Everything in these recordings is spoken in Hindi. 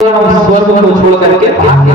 स्वर्ग को छोड़ करके भागे।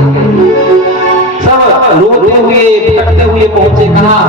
सब रोते हुए भटकते हुए पहुंचे कहाँ?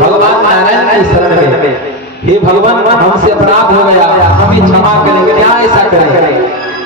भगवान नारायण की शरण में। हे भगवान, हमसे अपराध हो गया, हमें क्षमा करें, क्या ऐसा करें?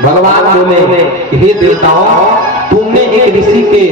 भगवान बोले, हे देवताओं, तुमने एक ऋषि के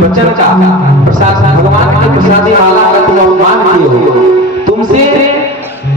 वचन का प्रसाद, भगवान की प्रसादी माला का तुम अपमान किए हो, तुमसे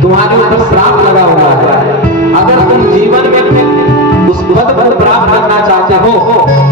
तुम्हारे ऊपर श्राप लगा हुआ है। अगर तुम जीवन में उस पद को प्राप्त करना चाहते हो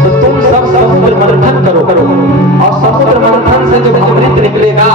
तो तुम सब समुद्र मंथन करो, और समुद्र मंथन से जब अमृत निकलेगा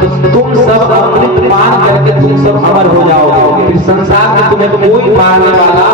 तो तुम सब अमृत पान करके तुम सब अमर हो जाओगे, फिर संसार में तुम्हें कोई मारने वाला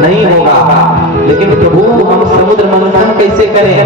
नहीं होगा। लेकिन प्रभु, हम समुद्र मंथन कैसे करें?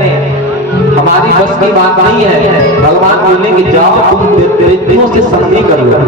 हमारी बस की बात नहीं है। भगवान बोले कि जाओ, तुम दैत्यों से संधि कर लो।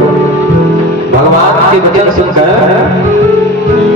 भगवान के वचन सुनकर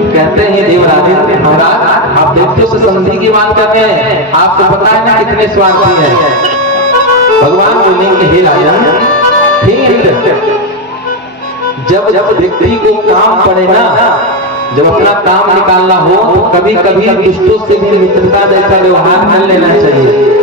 कहते हैं देवराजेंद्र महाराज, आप दैत्यों से संधि की बात कर रहे हैं, आपको पता है ना कितने स्वार्थी हैं। भगवान बोले कि हे राजन, हे इंद्र, जब व्यक्ति को काम पड़े ना, जब अपना काम निकालना हो तो कभी कभी दुष्टों से भी मित्रता जैसा व्यवहार कर लेना चाहिए।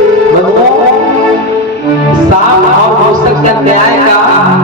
साप और मूषक का न्याय का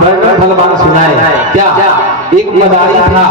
वर्णन भगवान सुनाए। क्या? एक मदारी था,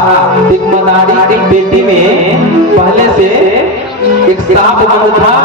एक मदारी की बेटी में पहले से एक सांप बंद था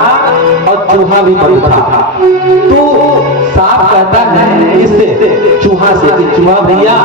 और चूहा भी बंद था। तो सांप कहता है इस चूहा से कि चूहा भैया,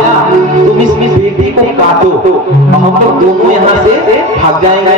तुम इस बेटी को काटो और हम लोग दोनों यहाँ से भाग जाएंगे।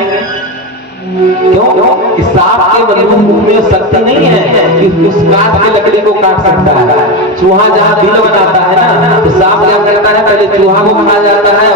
क्यों? कि सांप के बंदूक में शक्ति नहीं है कि उस काट के लकड़ी को काट सकता है। चूहा जहाँ बिल बनाता है ना, तो सांप क्या करता है, पहले चूहा को खा जाता है,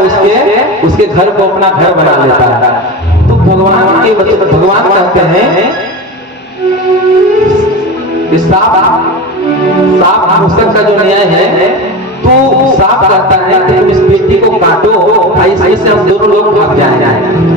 उसके घर को अपना घर बना लेता है। तो भगवान के वचन, भगवान कहते हैं कि सांप मूषक का जो न्याय है, तो सांप कहता है कि तुम इस बेटी को काटो, ऐसे से हम दोनों लोग भाग जाएंगे।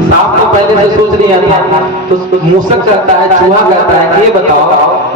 सांप तो पहले से सोच लिया था। तो मूषक कहता है, चूहा कहता है कि ये बताओ,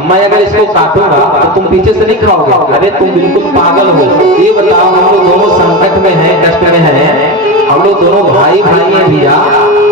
मैं अगर इसको काटूंगा तो तुम पीछे से नहीं खाओगे? अरे तुम बिल्कुल पागल हो। ये बताओ, हम लोग दोनों संकट में हैं, कष्ट में हैं, हम लोग दोनों भाई भाई हैं भैया,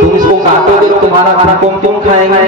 तुम इसको काटोगे तो तुम्हारा खाना क्यों खाएंगे?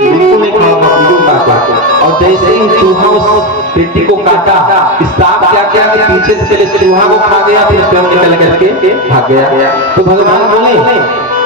बिल्कुल नहीं खाओगे, बिल्कुल काटो। और जैसे ही चूहा उस बेटी को काटा, सांप क्या किया कि पीछे से पहले चूहा को खा गया, फिर स्वयं निकल करके भाग गया। तो भगवान बोले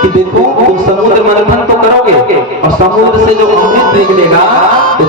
कि देखो, तुम समुद्र मंथन तो करोगे और समुद्र से जो अमृत निकलेगा तो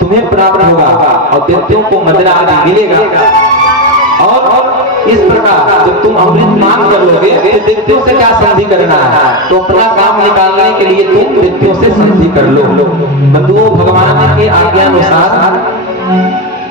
तुम्हें प्राप्त होगा और दैत्यों को मदिरा आदि मिलेगा। और इस प्रकार जब तुम अमृत मान कर लोगे तो दैत्यों से क्या संधि करना है? तो अपना काम निकालने के लिए तुम दैत्यों से संधि कर लो। बंधुओं, भगवान के आज्ञानुसार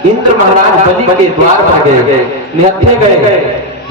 इंद्र महाराज बलि के द्वार पर गए, निहत्थे गए।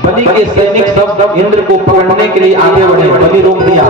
बलि के सैनिक सब इंद्र को पकड़ने के लिए आगे बढ़े, बलि रोक दिया,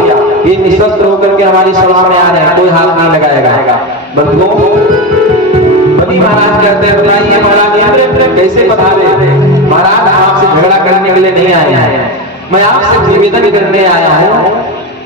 ये निशस्त्र होकर के हमारी सभा में आ रहे हैं, कोई हाथ नहीं लगाएगा। बंधुओं, बलि महाराज कहते हैं, बताइए महाराज इंद्र कैसे बता रहे? महाराज, आपसे झगड़ा करने के लिए नहीं आया है, मैं आपसे निवेदन करने आया हूँ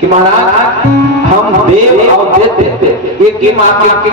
कि महाराज, हम देव और दैत्य एक ही माँ के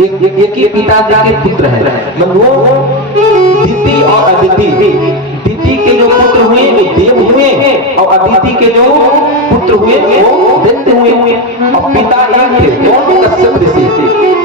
एक ही पिताजी के पुत्र हैं। वो दिति और अदिति, दिति के जो पुत्र हुए वो देव हुए और अदिति के जो पुत्र हुए वो दैत्य हुए। और पिता एक थे, कौन? कश्यप ऋषि।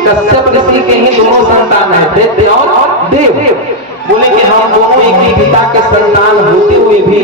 कश्यप ऋषि के ही दोनों संतान है, दैत्य और देव। बोले कि हम दोनों एक ही पिता के संतान होते हुए भी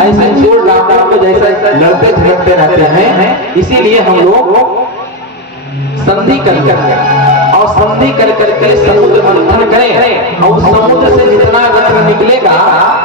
ऐसे चोर डाकुओं को जैसा लड़ते झगड़ते रहते हैं, इसीलिए हम लोग संधि कर और संधि कर करके समुद्र मंथन करें और उस समुद्र से जितना रत्न निकलेगा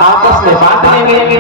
आपस में बांट लेंगे।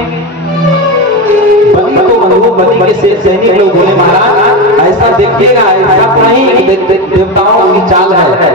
बलि को बलि के सैनिक लोग बोले, महाराज ऐसा देखिएगा, ऐसा तो नहीं कि देवताओं की चाल है।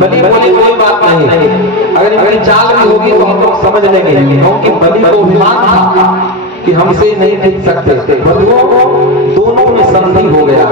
बलि बोले, कोई बात नहीं, अगर इनकी चाल भी होगी तो हम लोग समझ लेंगे, क्योंकि बलि को अभिमान था कि हमसे नहीं जीत सकते। दोनों में संधि हो गया।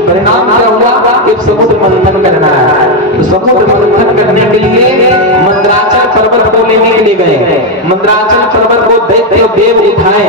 परिणाम क्या हुआ कि समुद्र मंथन करना है। तो समुद्र मंथन करने के लिए मंदराचल पर्वत को लेने के लिए गए। मंदराचल पर्वत को दैत्य देव उठाए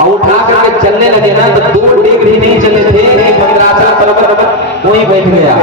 और उठा करके चलने लगे ना, तो 2 डेग भी नहीं चले थे, मंदराचल पर्वत वहीं बैठ गया।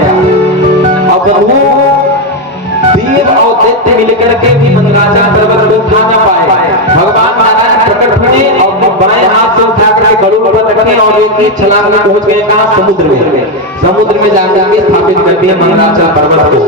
अब वो देव और दैत्य मिलकर के भी मंदराचल पर्वत को उठा ना पाए। भगवान नारायण प्रकट हुए और बाएं हाथ से उठा कर के गरुड़ पर रखे और एक छलांग में पहुंच गए कहां? समुद्र में। समुद्र में जाकर के स्थापित कर दिया मंदराचल पर्वत को।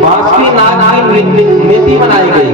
बांसुरी नाग की नीति बनाई गई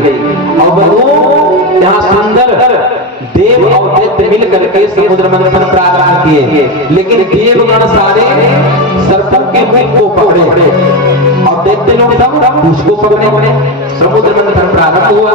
और वो यहाँ सुंदर देव और दैत्य मिल करके समुद्र मंथन प्रारंभ किए। लेकिन देवगण सारे सर्पों के मुख को पकड़े और दैत्य लोग सब उसको पकड़े। समुद्र मंथन प्रारंभ हुआ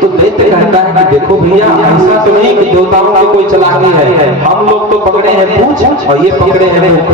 तो दैत्य कहता है कि देखो भैया, ऐसा तो नहीं कि देवताओं की कोई चालाकी है, हम लोग तो पकड़े हैं पूंछ और ये पकड़े हैं मुख।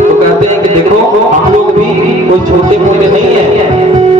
तो कहते हैं कि देखो हम लोग भी कोई छोटे मोटे नहीं है,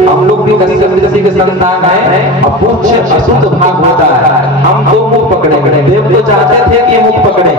हम लोग भी कश्यप ऋषि के संतान है और पूंछ अशुद्ध भाग होता है, हम दो मुख पकड़े। देव तो चाहते थे कि मुख पकड़े,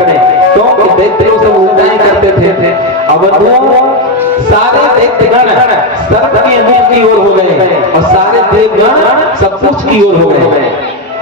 तो दैत्य सब उल्टा ही करते थे। अब वो सारे दैत्यगण सर्प के मुख की ओर हो गए और सारे देवगण सब कुछ की ओर हो गए।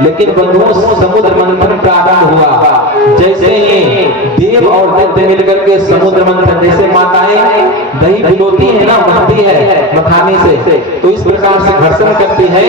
लेकिन बंधुओं समुद्र मंथन प्रारंभ हुआ। जैसे ही देव और दैत्य मिलकर के समुद्र मंथन, जैसे माताएं दही भिगोती है ना, मथती है मथाने से, तो इस प्रकार से घर्षण करती है।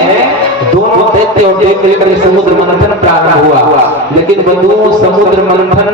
दोनों दैत्य और देव मिलकर के समुद्र मंथन प्रारंभ हुआ। लेकिन बंधुओं समुद्र मंथन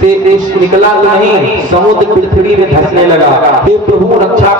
से निकला तो नहीं, समुद्र पृथ्वी में धंसने लगा। हे प्रभु रक्षा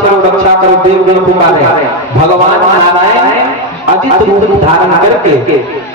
करो देवगण पुकारे। भगवान नारायण अजित रूप धारण करके,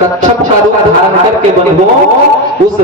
कच्छप का रूप धारण करके बंधुओं उस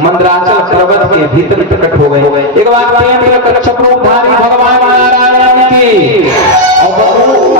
मंदराचल पर्वत के भीतर प्रकट हो गए। एक बार कच्छप रूपधारी भगवान नारायण की, और वो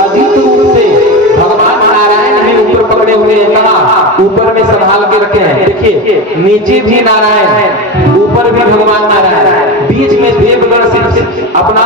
अजित रूप से भगवान नारायण भी ऊपर पकड़े हुए हैं। कहाँ? ऊपर में संभाल के रखे हैं। देखिए नीचे भी नारायण, ऊपर भी भगवान नारायण, बीच में देवगण सिर्फ अपना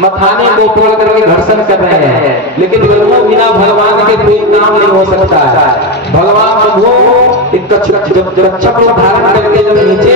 मथाने को पकड़ करके घर्षण कर रहे हैं। लेकिन वो बिना भगवान के कोई काम नहीं हो सकता है। भगवान वो एक कच्छप रूप धारण करके जब नीचे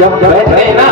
जब बैठ गए ना,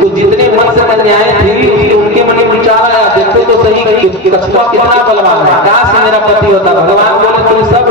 तो जितने मन से कन्याएं थी उनके मन में विचार आया, देखो तो सही कछुआ कितना बलवान है, क्या से मेरा पति होता। भगवान बोले तुम सब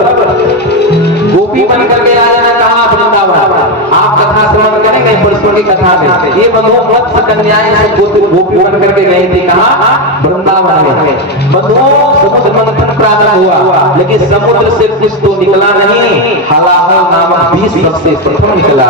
गोपी बन करके आ जाना कहाँ? वृंदावन। आप कथा श्रवण करेंगे परसों की कथा में। ये बंधुओं मत्स्य कन्याएं गोपी बन करके गई थी कहाँ? वृंदावन में। बंधुओं समुद्र मंथन प्रारंभ हुआ, लेकिन समुद्र से कुछ तो निकला नहीं। हलाहल नामक विष सबसे प्रथम निकला।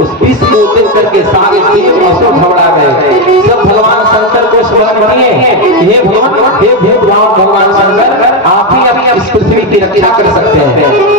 उस विष को देख करके सारे देव असुर घबरा गए। सब भगवान शंकर को स्मरण किए, हे भगवान शंकर आप ही अब इस पृथ्वी की रक्षा कर सकते हैं।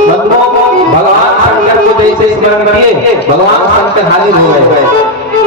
भगवान शंकर को जैसे स्मरण किए, भगवान शंकर हाजिर हो गए।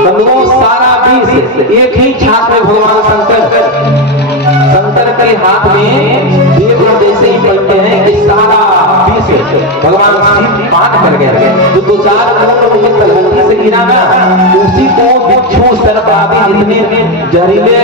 बंधुओं सारा विष एक ही छात में भगवान शंकर के हाथ में देवगण जैसे ही पलटे हैं कि सारा विष भगवान शिव पान कर गए। जो दो चार लोग तलहटी से गिरा ना, उसी को बिच्छू सर्प आदि जितने जहरीले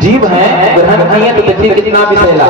जीव हैं ग्रहण किए, तो देखिए कितना विषैला।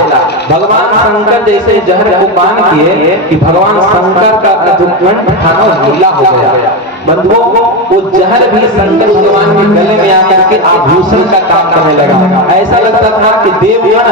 भगवान शंकर जैसे जहर को पान किए कि भगवान शंकर का जो कंठ था ना नीला हो गया। बंधुओं वो जहर भी शंकर भगवान के गले में आकर के आभूषण का काम करने लगा। ऐसा लगता था कि देवगण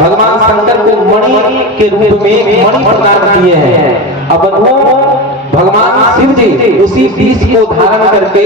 भगवान शंकर को मणि के रूप में मणि प्रदान किए हैं। अब बंधुओं भगवान शिव जी उसी विष को धारण करके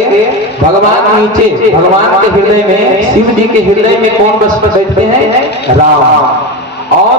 भगवान नीचे भगवान के हृदय में, शिव जी के हृदय में कौन बस बैठते हैं? राम। और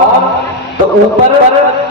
तो ऊपर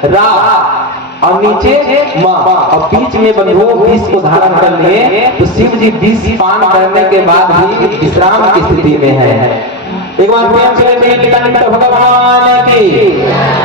राम और नीचे माँ, और बीच में बंधुओं विष को धारण कर लिए। तो शिव जी विष पान करने के बाद भी विश्राम की स्थिति में है। एक बार प्रेम से नीलकंठ भगवान की।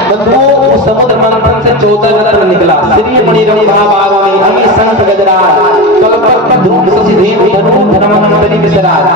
बंधुओं समुद्र मंथन से 14 रत्न निकला। श्री मणिरंभा बावनी अमी संत गजराज कल्पक ध्रुव शशिधीर धनु धर्महंतरी विसराज।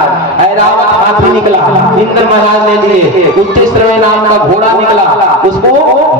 ऐरावत हाथी निकला, इंद्र महाराज ने लिए। उच्च श्रवण नाम का घोड़ा निकला, उसको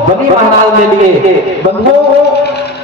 बलि महाराज ने लिए। बंधुओं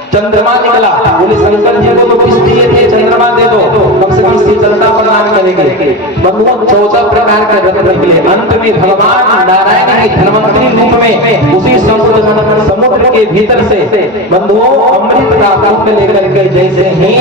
चंद्रमा निकला, बोले शंकर जी को तो किस दिए थे, चंद्रमा दे दो, कम से कम शीतलता प्रदान करेंगे। बंधुओं 14 प्रकार के रत्न निकले। अंत में भगवान नारायण की धर्मंतरी रूप में उसी समुद्र के भीतर से बंधुओं अमृत का कुंभ लेकर के जैसे ही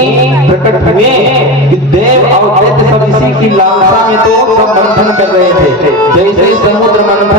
प्रकट हुए कि देव और दैत्य सब इसी की लालसा में तो सब मंथन कर रहे थे। जैसे समुद्र मंथन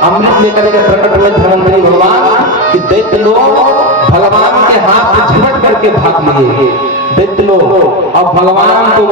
अमृत लेकर के प्रकट हुए धर्मंतरी भगवान कि दैत्य लोग भगवान के हाथ से झपट करके भाग लिए। दैत्य लोग अब भगवान को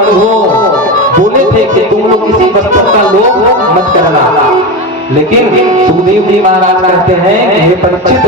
बोले थे कि तुम लोग किसी वस्तु का लोभ मत करना। लेकिन सुखदेव जी महाराज कहते हैं कि हे परीक्षित,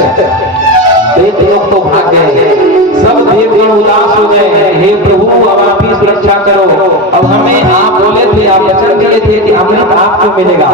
दैत्य लोग तो भाग गए, सब देवगण उदास हो गए। हे प्रभु अब आप ही सुरक्षा करो। अब हमें आप बोले थे, आप वचन दिए थे कि अमृत आपको मिलेगा।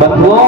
बंधुओं,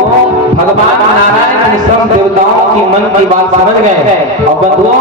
भगवान नारायण सब देवताओं की मन की बात समझ गए। और बंधुओं,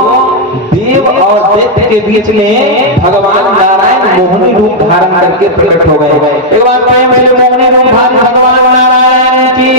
देव और दैत्य के बीच में भगवान नारायण मोहिनी रूप धारण करके प्रकट हो गए। एक बार प्रेम से मोहिनी रूप धारण भगवान नारायण की।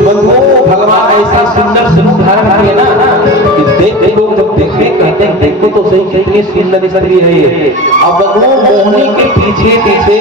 बंधुओं, भगवान ऐसा सुंदर स्वरूप धारण किए ना कि दैत्य लोग जब देखते कहते हैं देखो तो सही कितनी सुंदर दिख रही है ये। अब बंधुओं, मोहिनी के पीछे पीछे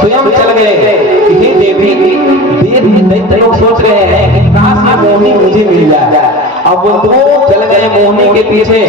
स्वयं चल गए कि हे देवी, दैत्य लोग सोच रहे हैं कि काश ये मोहिनी मुझे मिल जाए। अब वो चल गए मोहिनी के पीछे।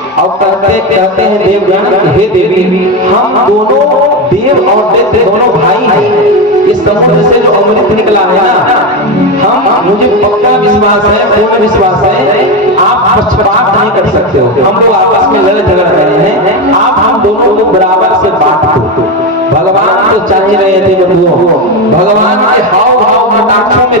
अब कहते हैं देवगण, हे देवी, हम दोनों देव और दैत्य दोनों भाई हैं। इस समुद्र से जो अमृत निकला है ना, मुझे पक्का विश्वास है, पूर्ण विश्वास है, आप पक्षपात नहीं कर सकते हो। हम लोग आपस में लड़ झगड़ रहे हैं, आप हम दोनों को बराबर से बांट दो। भगवान तो चाह ही रहे थे बंधुओं, भगवान के हाव भाव कटाक्षों में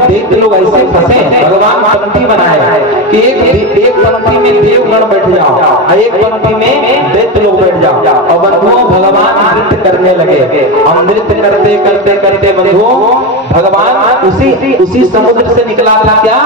दैत्य लोग ऐसे फंसे। भगवान पंक्ति बनाए कि एक पंक्ति में देवगण बैठ जाओ, एक पंक्ति में दैत्य लोग बैठ जाओ। और बंधुओं, भगवान नृत्य करने लगे। और नृत्य करते करते करते बंधुओं, भगवान उसी समुद्र से निकला था क्या?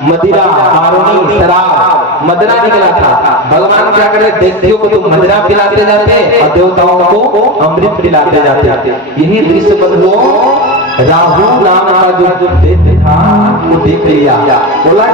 मदिरा, पारुनी, शराब, मदिरा निकला था। भगवान क्या करे, दैत्यों को तो मदिरा पिलाते जाते और देवताओं को अमृत पिलाते जाते। यही दृश्य बंधुओं राहु नाम का जो दैत्य था वो देख लिया, बोला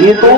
ये तो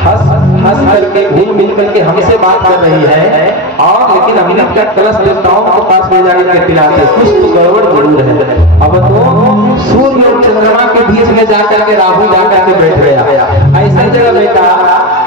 हंस करके घूम मिल करके हमसे बात कर रही है, और लेकिन अमृत का कलश देवताओं के पास ले जाकर पिलाते, कुछ तो गड़बड़ जरूर है। अब तो सूर्य और चंद्रमा के बीच में जाकर के राहु जाकर के बैठ गया। ऐसा जगह बैठा,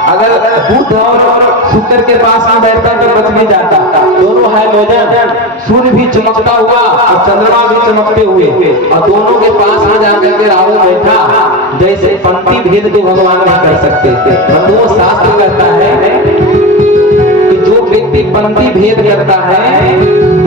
अगर बुध और शुक्र के पास में बैठता तो बच नहीं जाता। दोनों है भोजन, सूर्य भी चमकता हुआ और चंद्रमा भी चमकते हुए, और दोनों के पास में जाकर के राहु बैठा। जैसे पंक्ति भेद तो भगवान नहीं कर सकते। वो शास्त्र कहता है कि जो व्यक्ति पंक्ति भेद करता है,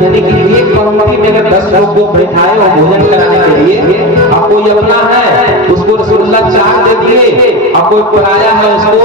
यानी कि एक पंक्ति में अगर 10 लोग को बैठाए और भोजन कराने के लिए, अब कोई अपना है उसको रसगुल्ला 4 दे दिए, अब कोई पराया है उसको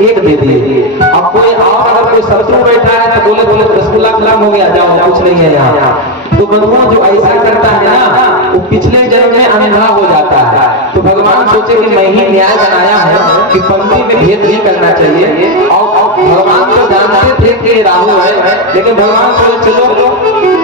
1 दे दिए। अब कोई और अगर कोई शत्रु बैठा है तो बोले रसगुल्ला खत्म हो गया, जाओ कुछ नहीं है यहाँ। तो बंधुओं, जो ऐसा करता है ना वो पिछले जन्म में अंधा हो जाता है। तो भगवान सोचे कि मैं ही न्याय बनाया है कि पंक्ति में भेद नहीं करना चाहिए। और भगवान तो जानते थे कि राहु है, लेकिन भगवान सोचे चलो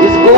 इसको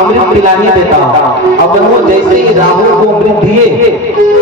अमृत पिला ही देता हूँ। अब बंधुओं, जैसे ही राहु को अमृत दिए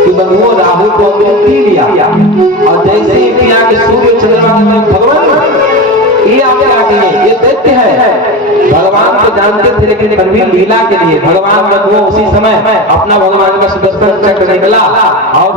कि बंधुओं राहु को अमृत पी लिया, और जैसे ही पिया कि सूर्य चंद्रमा में भगवान ये आप क्या किए, ये दैत्य है। भगवान तो जानते थे, लेकिन फिर भी लीला के लिए भगवान बंधुओं उसी समय अपना भगवान का सुदर्शन चक्र निकला और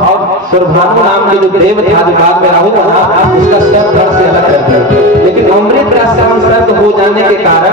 सर्वभानु नाम के जो देव था, जो बाद में राहु बना, उसका सर धड़ से अलग कर दिया। लेकिन अमृत का संसर्ग हो जाने के कारण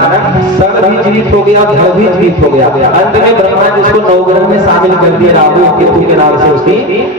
सर भी जीवित हो गया, धड़ भी जीवित हो गया। अंत में ब्रह्मा जी उसको नवग्रह में शामिल कर दिए, राहु केतु के नाम से उसकी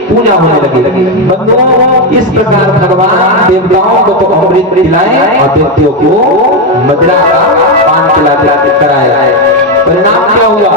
पूजा होने लगी। बंधुओं, इस प्रकार भगवान देवताओं को तो अमृत पिलाए और दैत्यों को मदिरा का पान पिलाते कराया। परिणाम क्या हुआ?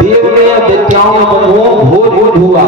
देव में दैत्यों में बंधुओं घोर युद्ध हुआ,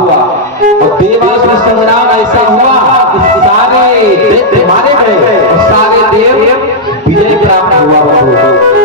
और देवासुर संग्राम ऐसा हुआ कि सारे दैत्य मारे गए और सारे देव विजय प्राप्त हुआ।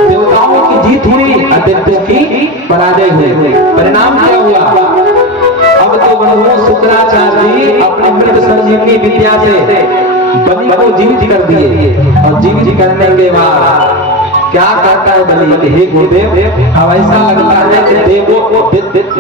देवताओं की जीत हुई और दैत्यों की पराजय हुई। परिणाम क्या हुआ? अब तो बंधुओं शुक्राचार्य जी अपने मृत संजीवनी विद्या से बलि को जीवित कर दिए, और जीवित करने के बाद क्या कहता है बलि कि हे गुरुदेव, अब ऐसा लगता है कि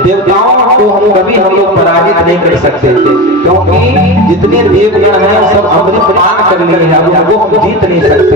देवताओं को हम लोग पराजित नहीं कर सकते, क्योंकि जितने देवगण हैं वो सब अमृत पान कर लिए हैं, अब उनको जीत नहीं सकते।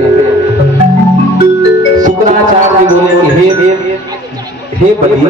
शुक्राचार्य बोले कि हे बलि,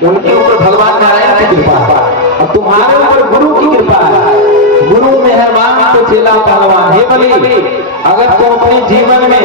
उनके ऊपर भगवान नारायण की कृपा है और तुम्हारे ऊपर गुरु की कृपा है। गुरु मेहरबान तो चेला पहलवान। हे बलि, अगर तुम अपने जीवन में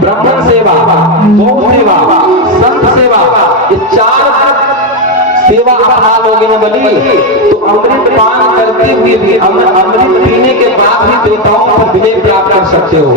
ब्राह्मण सेवा, गौ सेवा, संत सेवा, ये 4 सेवा अपना लोगे ना बलि, तो अमृत पान करते हुए भी अमृत पीने के बाद भी देवताओं पर विजय प्राप्त कर सकते हो।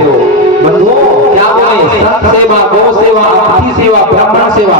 बंधुओं, क्या बोले? संत सेवा, गौ सेवा, अतिथि सेवा, ब्राह्मण सेवा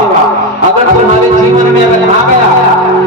अगर तुम्हारे जीवन में अगर आ गया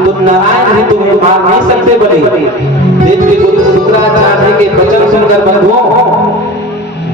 तो तो नारायण ही तुम्हें मार नहीं सकते बलि। देव के गुरु शुक्राचार्य के वचन सुनकर बंधुओं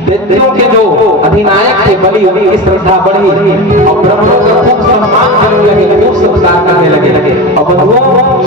दैत्यों के जो अधिनायक थे बलि, उनकी श्रद्धा बढ़ी और ब्राह्मणों का खूब सम्मान करने लगे, खूब सत्कार करने लगे। और बंधुओं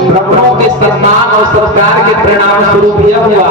ब्राह्मणों के सम्मान और सत्कार के परिणाम स्वरूप यह हुआ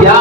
क्या,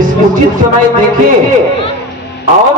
इस उचित समय देखे और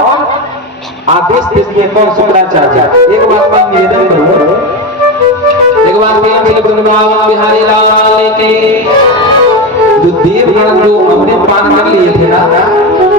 आदेश देखिए कौन शुक्राचार्य। एक बात मैं निवेदन करूं, एक बार वृंदावन बिहारी लाल के जो देवगण जो अमृत पान कर लिए थे ना,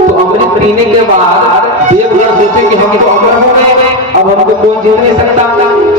तो अमृत पीने के बाद देवगण सोचे कि हम तो अमर हो गए, अब हमको कोई जीत नहीं सकता।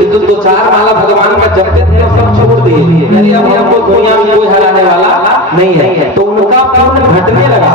तो दो चार माला भगवान का जपते थे और सब छोड़ दिए, यानी अब हमको दुनिया में कोई हराने वाला नहीं है। तो उनका पुण्य घटने लगा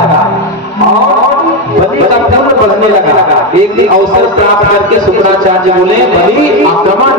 और बलि का पुण्य बढ़ने लगा। एक दिन अवसर प्राप्त करके शुक्राचार्य बोले बलि आक्रमण,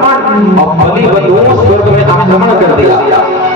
और बलि बंधुओं स्वर्ग में आक्रमण कर दिया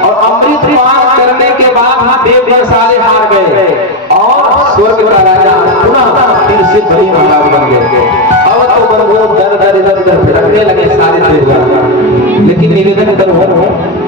और अमृत पान करने के बाद देवगण सारे हार गए और स्वर्ग का राजा पुनः फिर से बलि महाराज बन गए। अब तो बंधुओं दर इधर भटकने लगे सारे देवगण। लेकिन निवेदन करूं,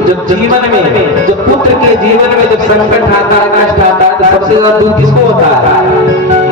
जब जीवन में, जब पुत्र के जीवन में जब संकट आता है, कष्ट आता है, तो सबसे ज्यादा दुख किसको होता है?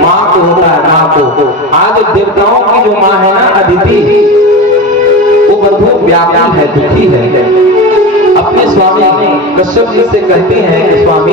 माँ को होता है, माँ को। आज देवताओं की जो माँ है ना अदिति, वो बंधु व्याकुल है, दुखी है। अपने स्वामी कश्यप जी से कहते हैं स्वामी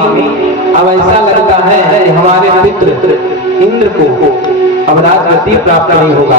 अब ऐसा लगता है कि हमारे पुत्र इंद्र को अब राजगद्दी प्राप्त नहीं होगा,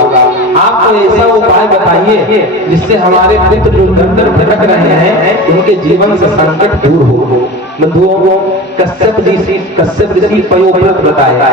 आप तो ऐसा उपाय बताइए जिससे हमारे पुत्र जो दर भटक रहे हैं उनके जीवन से संकट दूर हो। बंधुओं कश्यप ऋषि पयोव्रत बताया,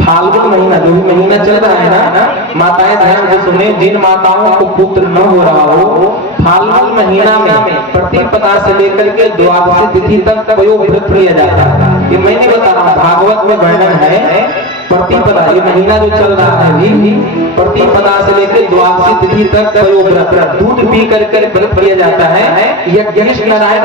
फाल्गुन महीना जो भी महीना चल रहा है ना, माताएं ध्यान से सुने, जिन माताओं को पुत्र न हो रहा हो, फाल्गुन महीना में प्रतिपदा से लेकर के द्वादशी तिथि तक पयोव्रत किया जाता है। ये मैंने बता रहा, भागवत में वर्णन है। प्रतिपदा ये महीना जो चल रहा है भी, प्रतिपदा से लेकर द्वादशी तिथि तक पयोव्रत, दूध पी करके व्रत किया जाता है। यज्ञ नारायण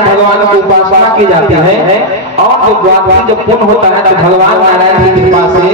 भगवान की उपासना की जाती है और जो द्वादशी जब पूर्ण होता है तो भगवान नारायण की कृपा से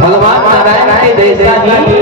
भगवान नारायण के जैसा ही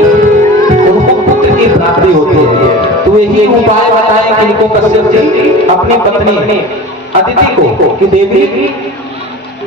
उनको पुत्र की प्राप्ति होती है। तो यही उपाय बताएं कि इनको कश्यप जी अपनी पत्नी अदिति को कि देवी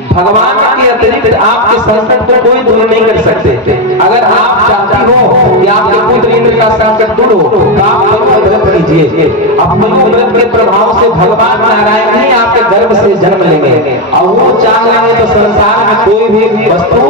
भगवान के अतिरिक्त आपके संकट को कोई दूर नहीं कर सकते। अगर आप चाहती हो कि आपके पुत्र इंद्र का संकट दूर हो तो आप व्रत कीजिए। अब व्रत के प्रभाव से भगवान नारायण ही आपके गर्भ से जन्म लेंगे और वो चाह लेंगे तो संसार में कोई भी वस्तु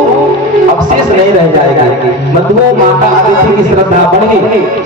अवशेष नहीं रह जाएगा। मधुओं माता अदिति की श्रद्धा बढ़ी,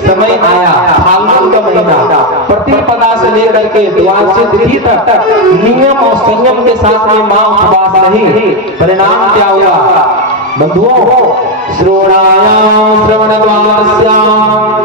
समय आया फाल्गुन का महीना, प्रतिपदा से लेकर के द्वादशी तिथि तक नियम और संयम के साथ में मां उपवास रही। परिणाम क्या हुआ बंधुओं? श्रोणायाम श्रवणद्वादश्याम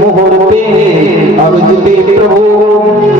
मुहूर्ते अभिजिते प्रभु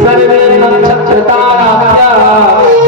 सर्वे नक्षत्र ताराभ्या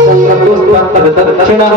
चंद्रपुष्पत्र दक्षिणः।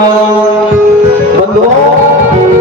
बंधुओं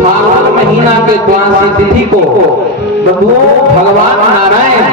फाल्गुन महीना के द्वादशी तिथि को बंधुओं भगवान नारायण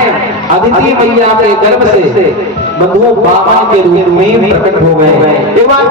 अदिति मैया के गर्भ से बंधुओं बामन के रूप में प्रकट हो गए। एक बार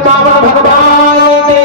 बामन भगवान के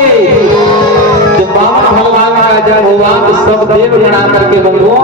जब बामन भगवान का जन्म हुआ तो सब देवगण आकर के बंधुओं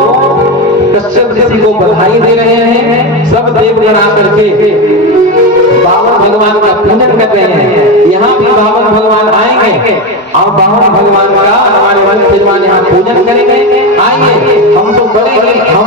कश्यप ऋषि को बधाई दे रहे हैं। सब देवगण आकर के बामन भगवान का पूजन कर रहे हैं। यहाँ भी बामन भगवान आएंगे और बामन भगवान का हमारे विद्वान यहाँ पूजन करेंगे। आइए हम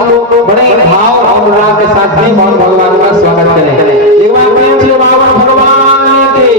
लोग बड़े भाव और उल्लास के साथ में बामन भगवान का स्वागत करें। एक बार प्रेम से बामन भगवान के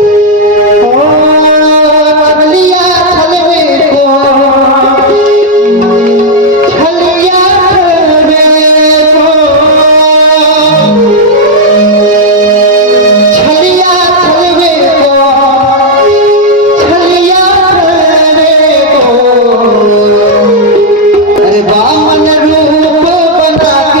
बामन रूप बना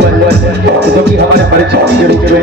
जो कि हमारे परीक्षा के रूप में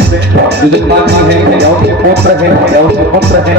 जो जन्माष्टमी है या उसके पुत्र है या उसके पुत्र है,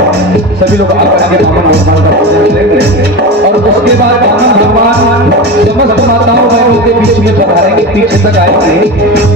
सभी लोग आकर के बामन भगवान का पूजन करेंगे। और उसके बाद बामन भगवान समस्त माताओं बहनों के बीच में पधारेंगे, पीछे तक आएंगे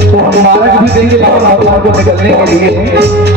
तो मार्ग भी देंगे बामन भगवान को निकलने के लिए।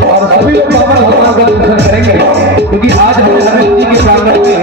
और सभी लोग बामन भगवान का दर्शन करेंगे, क्योंकि आज हम हनुमान जी के प्रांगण में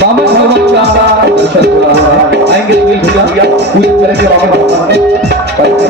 बामन भगवान का दर्शन हो रहा है। आएंगे सुनील भैया पूजन करेंगे बामन भगवान को।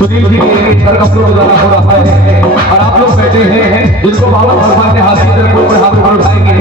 सुनील जी के सर कपड़ों द्वारा हो रहा है और आप लोग बैठे हैं जिनको बाबा भगवान ने हाथ में ऊपर हाथ ऊपर उठाएंगे,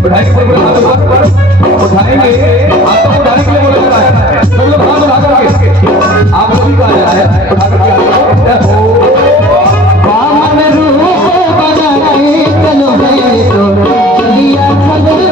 उठाएंगे ऊपर हाथ ऊपर उठाएंगे, हाथ को उठाने के लिए बोला जा रहा है। सब लोग हाथ उठा करके आप लोग भी कहा जा रहा है उठा करके हो बामन रूप बना के चलो है तो लिया खबर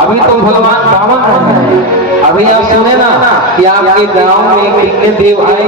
अभी तो भगवान बामन है। अभी आप सुने ना कि आपके गांव में कितने देव आए,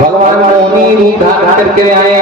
भगवान मोहिनी रूप धारण करके आए,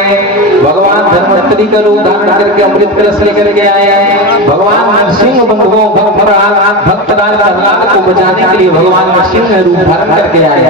भगवान धन्वंतरी का रूप धारण करके अमृत कलश लेकर के आए, भगवान नरसिंह बंधुओं भक्तराज प्रहलाद को बचाने के लिए भगवान नरसिंह रूप धारण करके आए।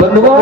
बंधुओं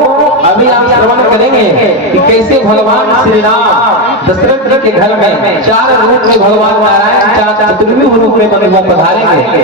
अभी आप श्रवण करेंगे कि कैसे भगवान श्री राम दशरथ जी के घर में 4 रूप में भगवान नारायण चतुर्विध रूप में बंधुओं पधारेंगे।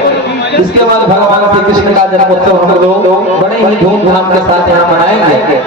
इसके बाद भगवान श्री कृष्ण का जन्मोत्सव हम लोग बड़े ही धूमधाम के साथ यहाँ मनाएंगे।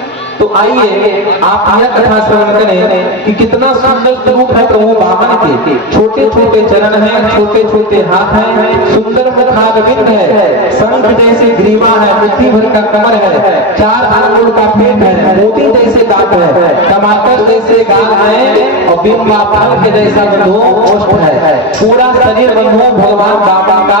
तो आइए आप यह कथा श्रवण करें कि कितना सुंदर रूप है प्रभु बामन के। छोटे छोटे चरण हैं, छोटे छोटे हाथ हैं, सुंदर मुखारविंद है, शंख जैसे ग्रीवा है, मुट्ठी भर का कमर है, 4 आंगुल का पेट है, मोती जैसे दांत है, टमाटर जैसे गाल है और बिंबा फल के जैसा ओष्ठ है। पूरा शरीर बंधुओं भगवान बामन का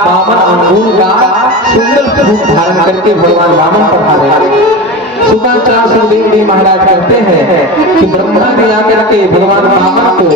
बामन अंगूर का सुंदर रूप धारण करके भगवान बामन पधारे। सुखाचार्य सुखदेव जी महाराज कहते हैं कि ब्रह्मा ने आकर के भगवान बामन को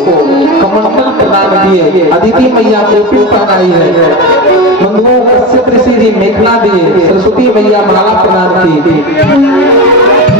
कमंडल प्रदान किए, अदिति मैया टोपी पहनाई है, बंधुओं कश्यप ऋषि जी मेखला दिए, सरस्वती मैया माला प्रदान की।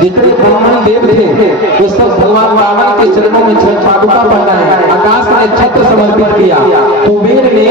जितने ब्राह्मण देव थे वे सब भगवान रावण के चरणों में छठ पादुका पहनाए, आकाश ने छत्र समर्पित किया, कुबेर ने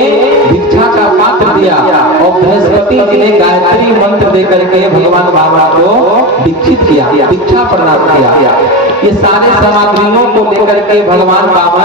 भिक्षा का पात्र दिया और बृहस्पति जी ने गायत्री मंत्र दे करके भगवान बाबा को दीक्षित किया, भिक्षा प्रदान किया। ये सारे सामग्रियों को लेकर के भगवान बाबा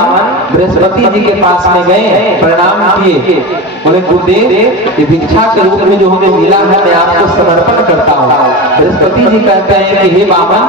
बृहस्पति जी के पास में गए, प्रणाम किए, बोले गुरुदेव ये भिक्षा के रूप में जो हमें मिला है मैं आपको समर्पण करता हूँ। बृहस्पति जी कहते हैं कि हे बाबा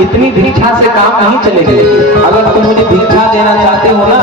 इतनी भिक्षा से काम नहीं चलेगी, अगर तुम मुझे भिक्षा देना चाहते हो ना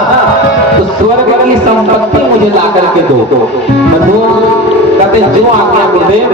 तो स्वर्ग की संपत्ति मुझे ला करके दो। बंधुओं कहते जो आज्ञा गुरुदेव,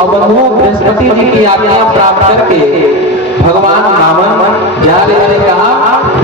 और बंधुओं बृहस्पति जी की आज्ञा प्राप्त करके भगवान रावण जा रहे कहा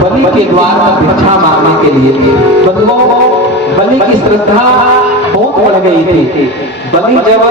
बलि के द्वार पर भिक्षा मांगने के लिए। बंधुओं बलि की श्रद्धा बहुत बढ़ गई थी। बलि जब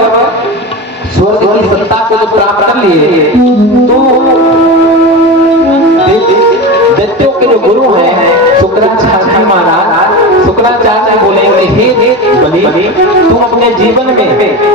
स्वर्ग की सत्ता को जब प्राप्त कर लिए तो दैत्यों के जो गुरु हैं शुक्राचार्य महाराज, शुक्राचार्य बोलेंगे हे बलि तुम अपने जीवन में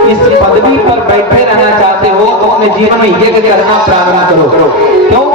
इस पदवी पर बैठे रहना चाहते हो तो अपने जीवन में यज्ञ करना प्रारंभ करो। क्यों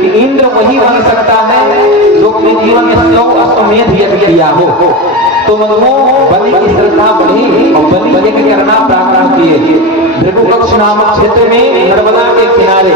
कि इंद्र वही बन सकता है जो अपने जीवन में 100 अश्वमेध यज्ञ किया हो। तो बलि की श्रद्धा बढ़ी और बलि यज्ञ करना प्रारंभ किए। भृगुकक्ष नामक क्षेत्र में नर्मदा के किनारे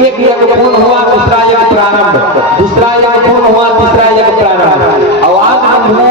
एक यज्ञ पूर्ण हुआ, दूसरा यज्ञ प्रारंभ, दूसरा यज्ञ पूर्ण हुआ, तीसरा यज्ञ प्रारंभ। और आज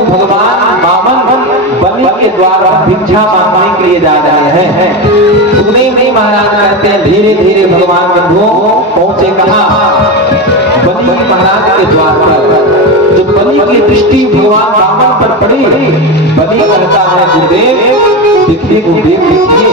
भगवान वामन बलि के द्वारा भिक्षा मांगने के लिए जा रहे हैं। सुखदेव जी महाराज कहते हैं धीरे धीरे भगवान बंधुओं पहुंचे कहाँ, बलि महाराज के द्वार पर। जब बलि की दृष्टि भगवान वामन पर पड़ी, बलि कहता है गुरुदेव देखिए, गुरुदेव देखिए,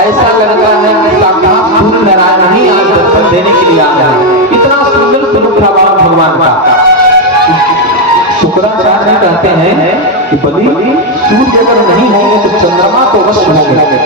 ऐसा लगता है कि साक्षात सूर्य नारायण ही आज दर्शन देने के लिए आया है। इतना सुंदर स्वरूप था भगवान का। शुक्राचार्य कहते हैं कि बलि सूर्य अगर नहीं होंगे तो चंद्रमा को वश होंगे।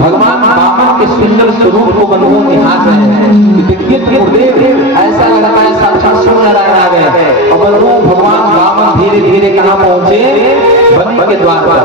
भगवान वामन के सुंदर स्वरूप को बंधुओं निहार रहे हैं। देखिए गुरुदेव ऐसा लगता है साक्षात सूर्य नारायण आ गए। और बंधुओं भगवान वामन धीरे धीरे कहाँ पहुंचे, बलि के द्वार पर।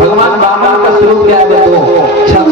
भगवान वामन का स्वरूप क्या है बंधुओं, छाता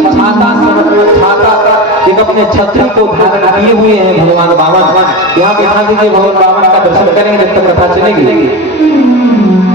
एक अपने छत्र को धारण किए हुए हैं भगवान वामन। यहाँ बिठा दीजिए, भगवान वामन का दर्शन करेंगे जब तक कथा चलेगी।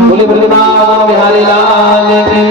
बोले वृंदावन बिहारी लाल की।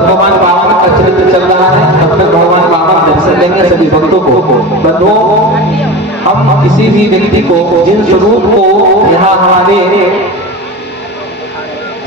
भगवान वामन का चरित्र चल रहा है तब तक भगवान वामन दर्शन लेंगे सभी भक्तों को। बंधुओं हम किसी भी व्यक्ति को जिन स्वरूप को यहाँ हमारे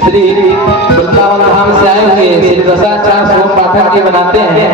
श्री वृंदावन धाम से आए हुए श्री दशाचार्य स्वरूप पाठक के बनाते हैं,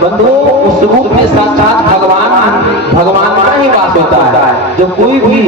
बंधुओं उस रूप में साक्षात भगवान का ही वास होता है। जब कोई भी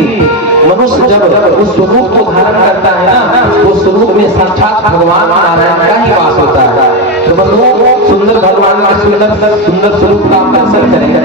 मनुष्य जब उस स्वरूप को धारण करता है ना, उस स्वरूप में साक्षात भगवान नारायण का ही वास होता है। तो बंधुओं सुंदर भगवान का सुंदर स्वरूप का दर्शन करेंगे।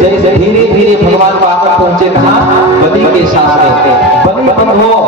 जैसे धीरे धीरे भगवान वामन पहुंचे कहाँ, बलि के साथ। बलि बंधुओं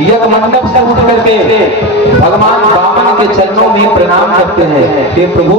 यज्ञ मंडप से उठ करके भगवान वामन के चरणों में प्रणाम करते हैं कि प्रभु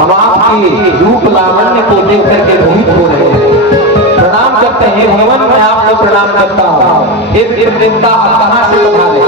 हम आपकी रूप लावण्य को देख करके मोहित हो रहे हैं। प्रणाम करते हैं भगवान, मैं आपको प्रणाम करता हूँ। एक देवता कहाँ से पधारे।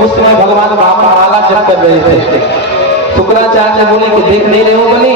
उस समय भगवान वामन माला जप कर रहे थे। शुक्राचार्य बोले कि देख नहीं रहे हो बलि,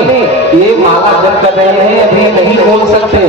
ये माला जप कर रहे हैं, अभी नहीं बोल सकते।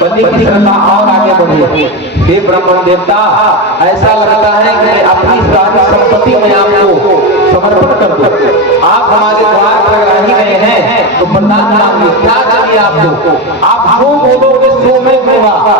बलि की श्रद्धा और आगे बढ़ी। हे ब्रह्मण देवता ऐसा लगता है कि अपनी सारी संपत्ति में आपको समर्पण कर दो। आप हमारे द्वार पर आ ही गए हैं तो वरदान मांगिए, क्या चाहिए आपको, आप जो बोलोगे सो में होगा।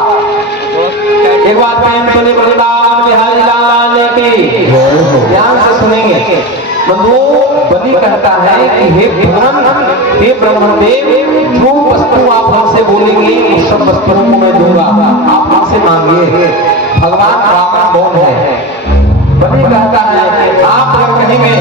एक बार प्रेम सुने वृंदावन बिहारी लाल की, ध्यान से सुनेंगे। बलि कहता है कि हे भगवान, हे ब्रह्मदेव, जो वस्तु आप हमसे बोलेंगे उस सब वस्तुओं को मैं दूंगा, आप हमसे मांगिए। भगवान वामन कौन है? बलि कहता है आप अगर कहेंगे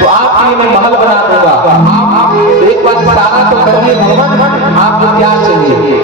तो आपके लिए मैं महल बना दूंगा। आप एक बार सारा तो करिए भगवान, आपको क्या चाहिए।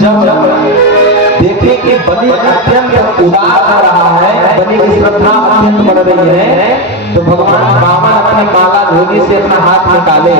जब देखिए कि बलि अत्यंत उदार हो रहा है, बलि की श्रद्धा अत्यंत बढ़ रही है, तो भगवान वामन अपनी माला धोनी से अपना हाथ निकाले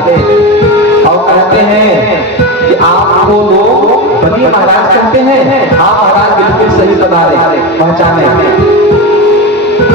और कहते हैं कि आपको लोग बलि महाराज कहते हैं। हाँ महाराज बिल्कुल सही बता रहे, पहचाने।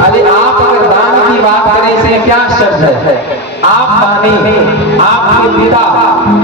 अरे आप अगर दान की बात करें इसमें क्या शर्त है? आप दानी, आपके पिता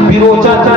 विरोचन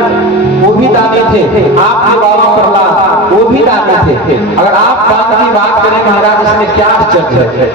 वो भी दानी थे, आपके बाबा प्रहलाद वो भी दानी थे। अगर आप दान की बात करें महाराज इसमें क्या शर्त है?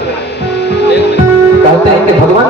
कहते हैं कि भगवान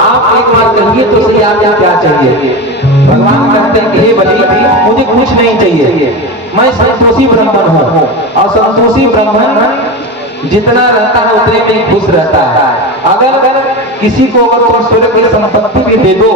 आप एक बार कहिए तो सही, आपको क्या चाहिए? भगवान कहते हैं कि हे बलि मुझे कुछ नहीं चाहिए, मैं संतोषी ब्राह्मण हूँ और संतोषी ब्राह्मण जितना रहता है उतने में खुश रहता है। अगर किसी को अगर तुम स्वर्ग की संपत्ति भी दे दो,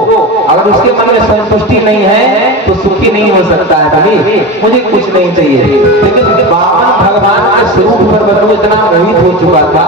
अगर उसके मन में संतुष्टि नहीं है तो सुखी नहीं हो सकता है। बलि मुझे कुछ नहीं चाहिए। लेकिन वामन भगवान के स्वरूप पर बलु इतना मोहित हो चुका था,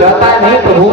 कहता है नहीं प्रभु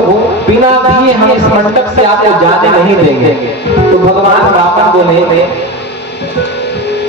बिना दिए हम इस मंडप से आपको जाने नहीं देंगे। तो भगवान वामन बोले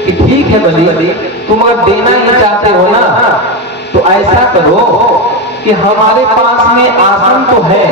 कि ठीक है बलि, तुम अगर देना ही चाहते हो ना तो ऐसा करो कि हमारे पास में आसन तो है,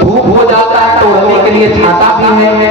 धूप हो जाता है तो रहने के लिए छाता भी है,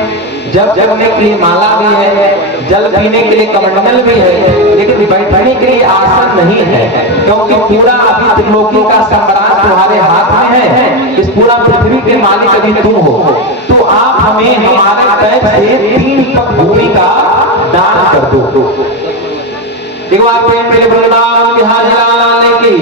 जब जगने के लिए माला भी है, जल पीने के लिए कमंडल भी है, लेकिन बैठने के लिए आसन नहीं है। क्योंकि पूरा अभी त्रिलोकी का साम्राज्य तुम्हारे हाथ में है, इस पूरा पृथ्वी के मालिक अभी तुम हो। तो आप हमें हमारे पैर से 3 पग भूमि का दान कर दो। एक बार पहले वृंदावन बिहार लाने की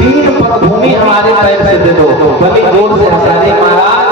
3 पग भूमि हमारे पैर से दे दो। बलि जोर से हंसा रहे महाराज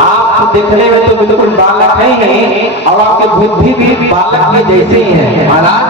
आप देखने में तो बिल्कुल बालक हैं और आपकी बुद्धि भी बालक के जैसे ही है। महाराज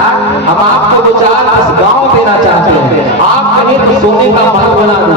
हम आपको 2-4 गांव देना चाहते हैं, आप कहें तो सोने का महल बना दो,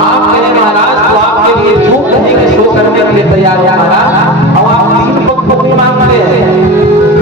आप कहें महाराज तो आपके लिए जो कहें कि सो करने के लिए तैयार है महाराज। और आप 3 पग भूमि मांगते हैं,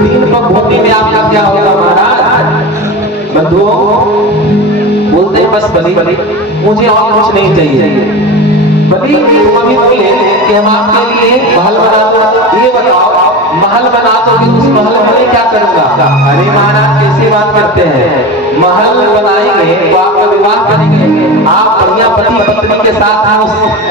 3 पग भूमि में आपका क्या होगा महाराज? बंधुओं बोलते हैं बस बलि मुझे और कुछ नहीं चाहिए। बलि तुम अभी बोले कि हम आपके लिए महल बना दो, ये बताओ महल बना दो कि उस महल में क्या करूंगा? अरे महाराज कैसी बात करते हैं? महल बनाएंगे तो आपका विवाह करेंगे, आप बढ़िया पति पत्नी के साथ उस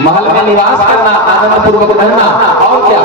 महल में निवास करना, आनंद पूर्वक रहना, और क्या?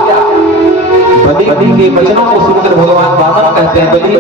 बलि के वचनों को सुनकर भगवान वामन कहते हैं बलि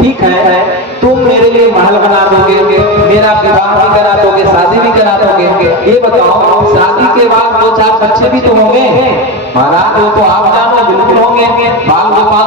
ठीक है तुम मेरे लिए महल बना दोगे, मेरा विवाह भी करा दोगे, शादी भी करा दोगे, ये बताओ शादी के बाद 2-4 बच्चे भी तो होंगे? महाराज वो तो आप जानो बिल्कुल होंगे, बाल गोपाल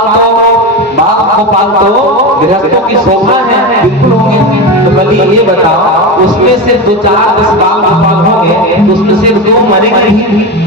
तो गृहस्थों की शोभा है, बिल्कुल होंगे। तो बलि ये बताओ उसमें से 2-4 बाल गोपाल होंगे तो उसमें से 2 मरेंगे ही।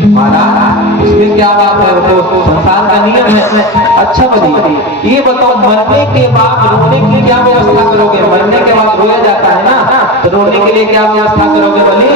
महाराज उसमें क्या बात है, तो संसार का नियम है। अच्छा बलि ये बताओ मरने के बाद रोने की क्या व्यवस्था करोगे? मरने के बाद रोया जाता है ना, तो रोने के लिए क्या व्यवस्था करोगे बलि?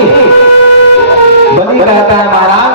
बलि कहता है महाराज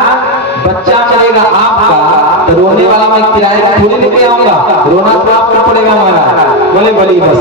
बच्चा मरेगा आपका तो रोने वाला मैं किराए का थोड़ी लेके आऊंगा, रोना तो आपको पड़ेगा महाराज। बोले बलि बस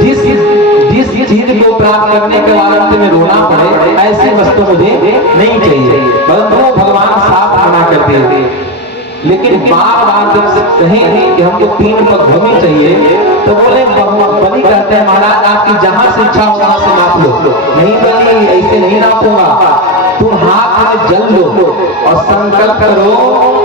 जिस चीज को प्राप्त करने के बाद अंत में रोना पड़े ऐसी वस्तु मुझे नहीं चाहिए। परंतु भगवान साफ मना करते हैं। लेकिन बार जब से कहें कि हमको 3 पग भूमि चाहिए तो बोले बलि कहते हैं महाराज आपकी जहां से इच्छा हो वहां से नाप लो। नहीं बलि ऐसे नहीं नापूंगा, तुम हाथ में जल लो और संकल्प करो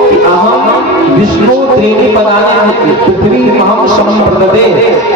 कि अहम विष्णु त्रीणि पदानि पृथ्वी अहम संप्रददे,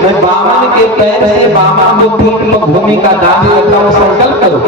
मैं वामन के पैर से वामन को 3 पग भूमि का दान करता हूं, संकल्प करो।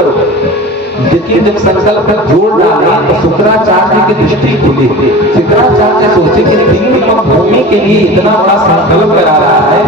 लेकिन जब संकल्प पर जोड़ डाले तो शुक्राचार्य की दृष्टि खुली। शुक्राचार्य सोचे कि 3 पग भूमि के लिए इतना बड़ा संकल्प करा रहा है,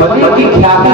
बलि की ख्याति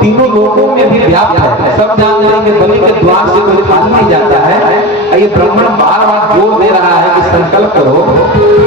तीनों लोगों में भी व्याप्त है। सब जान रहे हैं कि बलि के द्वार से कोई खाली नहीं जाता है। ये ब्राह्मण बार जोर दे रहा है कि संकल्प करो।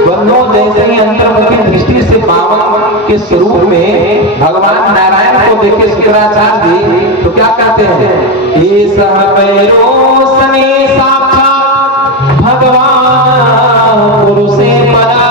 वरनो जैसे ही अंतर्मुखी दृष्टि से वामन के स्वरूप में भगवान नारायण को देखे शुक्राचार्य जी तो क्या कहते हैं? ये सह पैरोसने साक्षात भगवान पुरुषे परा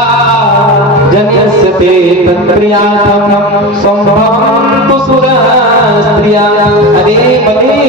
जन्यस्य ते तत्प्रियातम संभवं तु सुरस्त्रिया। अरे बलि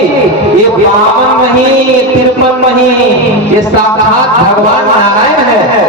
ये वामन नहीं, ये 53 नहीं, ये साक्षात भगवान नारायण है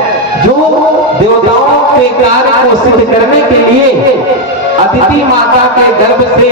जो देवताओं के कार्य को सिद्ध करने के लिए अदिति माता के गर्भ से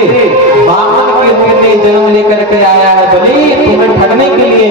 वामन के रूप में के जन्म लेकर के आया है बलि तुम्हें ठगने के लिए।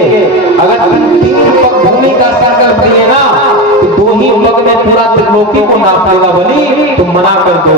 अगर तुम 3 पग भूमि का संकल्प दिए ना तो 2 ही पग में पूरा त्रिलोकी को नाप लेगा बलि, तुम मना कर दो,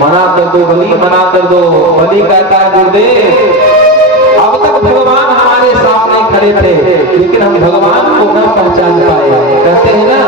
मना कर दो बलि, मना कर दो। बलि कहता है गुरुदेव अब तक भगवान हमारे सामने खड़े थे लेकिन हम भगवान को न पहचान पाए। कहते हैं ना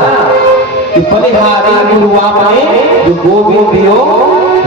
कि बलिहारी गुरु आपने जो गोविंद दियो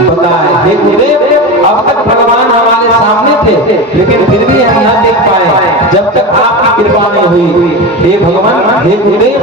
बताए। हे गुरुदेव अब तक भगवान हमारे सामने थे लेकिन फिर भी हम न देख पाए जब तक आपकी कृपा नहीं हुई। हे भगवान, हे गुरुदेव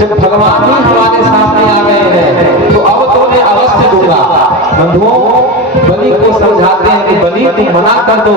जब भगवान ही हमारे सामने आ गए हैं तो अब तो मैं अवश्य दूंगा। बंधुओं बलि को समझाते हैं कि बलि तुम मना कर दो,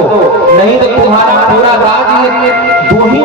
नहीं तो तुम्हारा पूरा राज्य 2 ही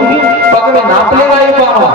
पग में नाप लेगा ये बाबा।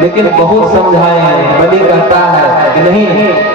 लेकिन बहुत समझाए, बलि कहता है कि नहीं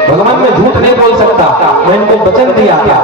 भगवान मैं झूठ नहीं बोल सकता, मैं इनको वचन दिया था।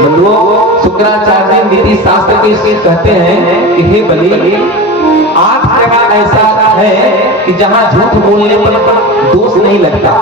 बंधुओं शुक्राचार्य नीति शास्त्र के कहते हैं कि हे बलि 8 जगह ऐसा है कि जहां झूठ बोलने पर दोष नहीं लगता।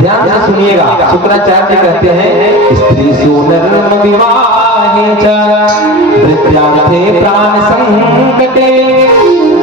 ध्यान से सुनिएगा, शुक्राचार्य कहते हैं स्त्री सुनर्म विवाहे च वृद्धार्थे प्राण संकटे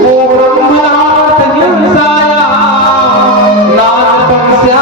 वो ब्रह्मणार्थ हिंसाया नानपंस्यापजुप्सितम्।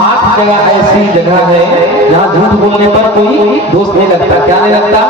8 जगह ऐसी जगह है जहाँ झूठ बोलने पर कोई दोष नहीं लगता। क्या नहीं लगता?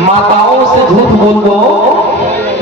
माताओं से झूठ बोल दो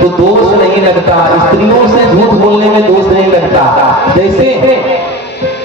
तो दोष नहीं लगता, स्त्रियों से झूठ बोलने में दोष नहीं लगता। जैसे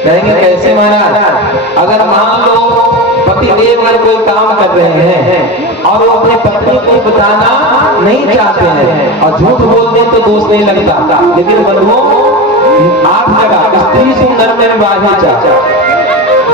कहेंगे कैसे महाराज, अगर मान लो पति देव अगर कोई काम कर रहे हैं और वो अपनी पत्नी को बताना नहीं चाहते हैं और झूठ बोल दें तो दोष नहीं लगता। लेकिन बंधुओं 8 जगह स्त्री सुंदर में विवाह,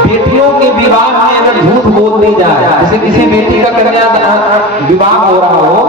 बेटियों के विवाह में अगर झूठ बोल दी जाए, जैसे किसी बेटी का कन्या विवाह हो रहा हो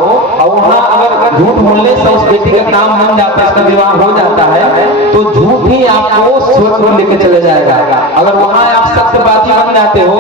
और वहाँ अगर झूठ बोलने से उस बेटी का काम बन जाता है, उसका विवाह हो जाता है तो झूठ ही आपको स्वर्ग में लेके चले जाएगा। अगर वहाँ आप सत्यवादी बन जाते हो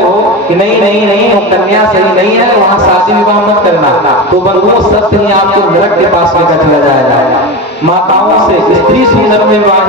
कि नहीं नहीं नहीं वो कन्या सही नहीं है, वहाँ शादी विवाह मत करना, तो बंधुओं सत्य ही आपको नरक के पास लेकर चला जाएगा। माताओं से स्त्री सुंदर में विवाह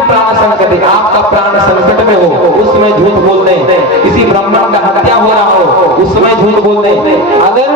प्राण संकट, आपका प्राण संकट में हो उस समय झूठ बोल दें, किसी ब्राह्मण का हत्या हो रहा हो उस समय झूठ बोल दें, अगर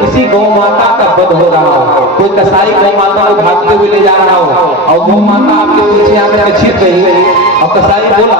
किसी गौ माता का वध हो रहा हो, कोई कसाई गौ माता को भागते हुए ले जा रहा हो और गौ माता आपके पीछे आकर के छिप गई और कसाई बोला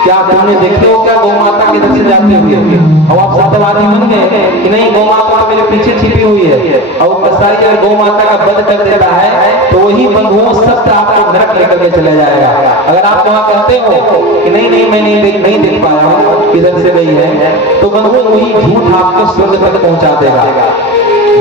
क्या तुमने देखे हो क्या गौ माता के दर्शन जाते हुए, और आप सत्यवादी बन गए कि नहीं गौ माता मेरे पीछे छिपी हुई है और कसाई अगर गौ माता का वध कर दे रहा है तो वही बंधुओं सत्य आपको नरक लेकर के चला जाएगा। अगर आप वहाँ कहते हो कि नहीं नहीं मैं नहीं देख पाया हूँ किधर से गई है, तो बंधुओं वही झूठ आपको स्वर्ग तक पहुँचा देगा।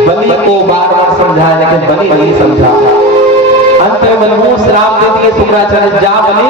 बलि को बार बार समझाया लेकिन बलि नहीं समझा। अंत में बंधुओं श्राप दे दिए शुक्राचार्य, जा बलि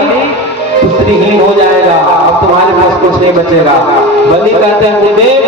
तू स्त्रीहीन हो जाएगा, अब तुम्हारे पास कुछ नहीं बचेगा। बलि कहते हैं गुरुदेव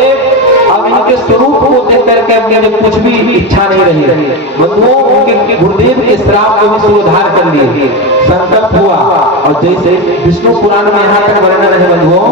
अब इनके स्वरूप को देख करके अब मुझे कुछ भी इच्छा नहीं रही। बंधुओं उनके गुरुदेव के श्राप को भी सुधार कर लिए, संकल्प हुआ। और जैसे विष्णु पुराण में यहाँ तक वर्णन है बंधुओं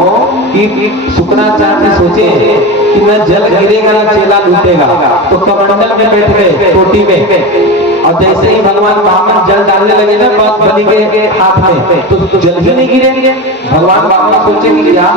कि शुक्राचार्य सोचे कि न जल गिरेगा न चेला लूटेगा, तो कमंडल में बैठ गए टोटी में, और जैसे ही भगवान वामन जल डालने लगे ना बलि के हाथ में तो जल ही नहीं गिरेंगे। भगवान वामन सोचे कि क्या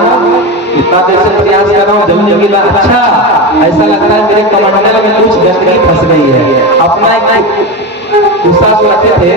इतना देर से प्रयास कर रहा हूँ जल नहीं गिरा, अच्छा ऐसा लगता है मेरे कमंडल में कुछ गंदगी फंस गई है। अपना एक कुसा जो रखे थे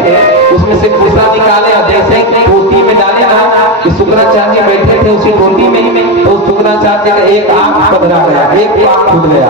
उसमें से कुसा निकाले और जैसे टोटी में डाले ना कि शुक्राचार्य बैठे थे उसी टोटी में, तो शुक्राचार्य का एक आंख पधरा गया, एक आंख फूट गया।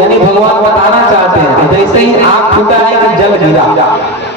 यानी भगवान बताना चाहते हैं जैसे ही आंख फूटा है कि जल गिरा,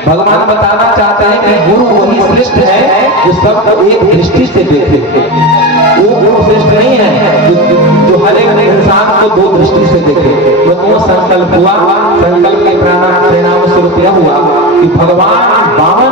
भगवान बताना चाहते हैं कि गुरु वही श्रेष्ठ है जो सबको एक दृष्टि से देखे। वो गुरु श्रेष्ठ नहीं है जो हर एक इंसान को 2 दृष्टि से देखे। वो संकल्प हुआ, संकल्प के परिणाम स्वरूप यह हुआ कि भगवान वामन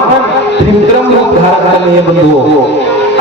त्रिविक्रम रूप धारण कर लिए। बंधुओं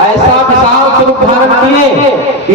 ऐसा विशाल स्वरूप धारण किए,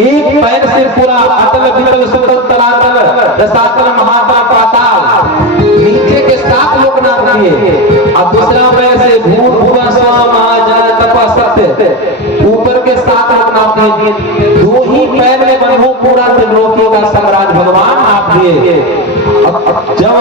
एक पैर से पूरा अतल वितल सुतल तलातल रसातल महातल पाताल नीचे के 7 लोकनाथ किए, और दूसरा पैर से भूर भुवन स्व महाजन तप सत्य ऊपर के 7 लोकनाथ किए। 2 ही पैर में बंधुओं पूरा त्रिलोकी का साम्राज्य भगवान आप दिए। अब जब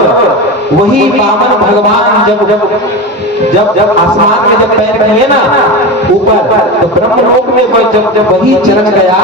वही वामन भगवान जब आसमान में जब पैर किए ना ऊपर, तो ब्रह्मलोक में जब वही चरण गया,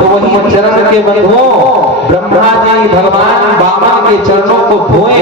तो वही चरण के बंधुओं ब्रह्मा जी भगवान वामन के चरणों को धोए,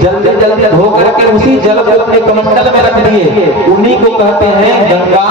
जल्दी जल्दी धो करके उसी जल को अपने कमंडल में रख दिए। उन्हीं को कहते हैं गंगा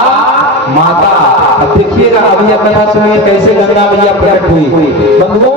माता। अब देखिएगा अभी यह कथा सुनिए कैसे गंगा मैया प्रकट हुई। बंधुओं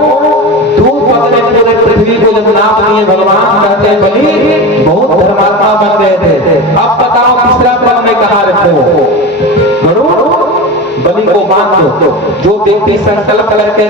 धूप पकड़े पूरे पृथ्वी को जब नाप दिए भगवान, कहते हैं बलि बहुत धर्मात्मा बन गए थे। अब बताओ तीसरा पद में कहा रखो, बलि को मान दो। जो व्यक्ति संकल्प करके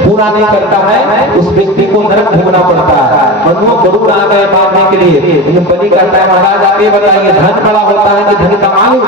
पूरा नहीं करता है उस व्यक्ति को नरक भोगना पड़ता है। बंधुओं गरुड़ आ गए मारने के लिए, लेकिन बलि कहता है महाराज आप ये बताइए धन बड़ा होता है कि धन का मालिक?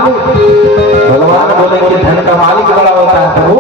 भगवान बोले कि धन का मालिक बड़ा होता है। प्रभु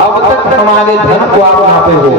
अब तक हमारे धन को आप नापे हो,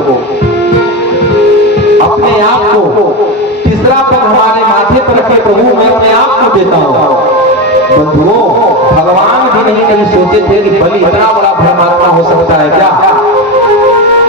अपने आप को तीसरा पद हमारे माथे पर रखे प्रभु मैं अपने आप को देता हूँ। बंधुओं भगवान भी नहीं कभी सोचे थे कि बलि इतना बड़ा धर्मात्मा हो सकता है क्या।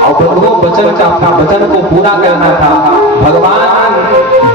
और बंधुओं वचन का था, वचन को पूरा करना था। भगवान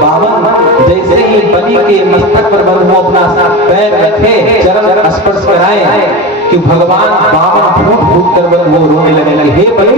वामन जैसे ही बलि के मस्तक पर बंधुओं अपना पैर रखे, चरण स्पर्श कराए कि भगवान वामन फूट फूट कर बंधुओं रोने लगे। हे बलि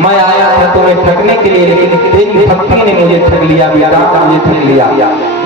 मैं आया था तुम्हें ठगने के लिए, लेकिन तेरी भक्ति ने मुझे ठग लिया, मुझे ठग लिया।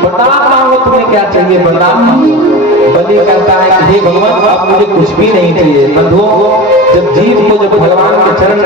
वरदान मांगो, तुम्हें क्या चाहिए वरदान मांगो। बलि कहता है कि हे भगवान अब मुझे कुछ भी नहीं चाहिए। बंधुओं जब जीव को जब भगवान के चरण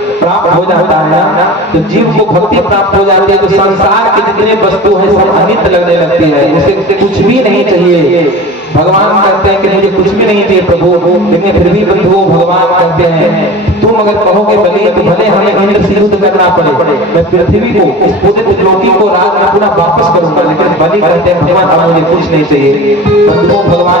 प्राप्त हो जाता है ना, तो जीव को भक्ति प्राप्त हो जाती है, तो संसार के जितने वस्तु है सब अनित्य लगने लगती है, उसे कुछ भी नहीं चाहिए। भगवान कहते हैं कि मुझे कुछ भी नहीं चाहिए प्रभु, लेकिन फिर भी बंधुओं भगवान कहते हैं तुम अगर कहोगे बलि तो भले हमें इंद्र से युद्ध करना पड़े, मैं पृथ्वी को इस पूरे त्रिलोकी को राज में पूरा वापस करूंगा, लेकिन बलि कहते हैं भगवान अब मुझे कुछ नहीं चाहिए। बंधुओं भगवान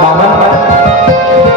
वामन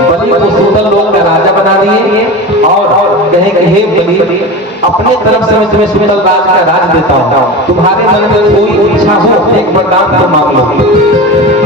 बलि को सुंदर लोक का राजा बना दिए और कहे कि हे बलि अपने तरफ से मैं तुम्हें सुंदर राज का राज देता हूँ, तुम्हारे मन में कोई इच्छा हो एक वरदान तो मांग लो।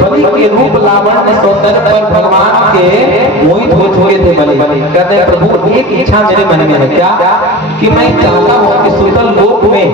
बलि के रूप लावण्य सौंदर्य पर भगवान के मोहित हो चुके थे बलि। कहते हैं प्रभु एक इच्छा मेरे मन में है क्या, कि मैं चाहता हूँ कि सुंदर लोक में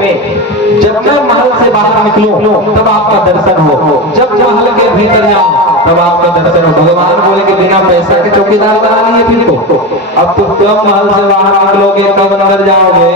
जब मैं महल से बाहर निकलूं तब आपका दर्शन हो, जब महल के भीतर जाऊं तब आपका दर्शन हो। भगवान बोले कि बिना पैसा के चौकीदार बना लिए फिर तो अब तुम कब महल से बाहर निकलोगे, कब अंदर जाओगे,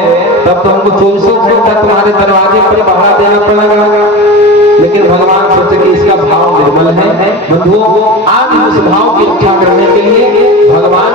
तब तो हमको 24 घंटा तुम्हारे दरवाजे पर पहरा देना पड़ेगा। लेकिन भगवान सोचे कि इसका भाव निर्मल है। बंधुओं आज उस भाव की रक्षा करने के लिए भगवान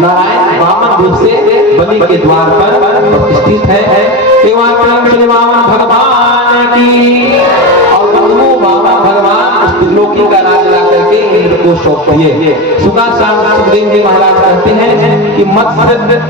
नारायण वामन रूप से बलि के द्वार पर प्रतिष्ठित है। वामन भगवान की। और बंधुओं वामन भगवान उस त्रिलोकी का राज ला करके इंद्र को सौंप दिए। सुखदेव जी महाराज कहते हैं कि मत्स्य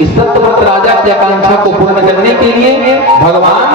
इस सत्यवत राजा की आकांक्षा को पूर्ण करने के लिए भगवान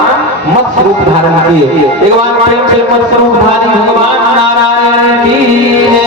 मत्स्य रूप धारण किए। एक बार प्रेम से मत्स्य रूप धारी भगवान नारायण की है।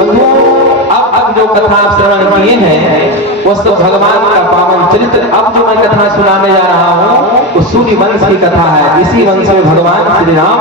अब जो कथा आप श्रवण किए हैं वो सब भगवान का पावन चरित्र। अब जो मैं कथा सुनाने जा रहा हूँ वो सूर्य वंश की कथा है। इसी वंश में भगवान श्री राम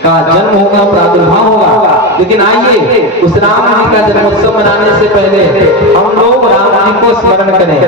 का जन्म होगा, प्रादुर्भाव होगा। लेकिन आइए उस राम जी का जन्मोत्सव मनाने से पहले हम लोग राम जी को स्मरण करें,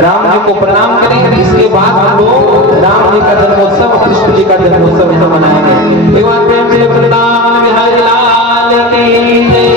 राम जी को प्रणाम करें। इसके बाद हम लोग राम जी का जन्मोत्सव, कृष्ण जी का जन्मोत्सव यहाँ मनाएंगे। एक बार प्रेम से वृंदावन बिहारी लाल की जय।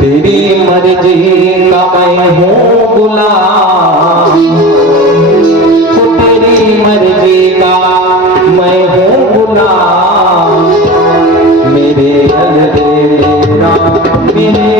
तेरी मर्जी का मैं हूँ गुलाम, तेरी मर्जी का मैं हूँ गुलाम, मेरे मेरा मेरे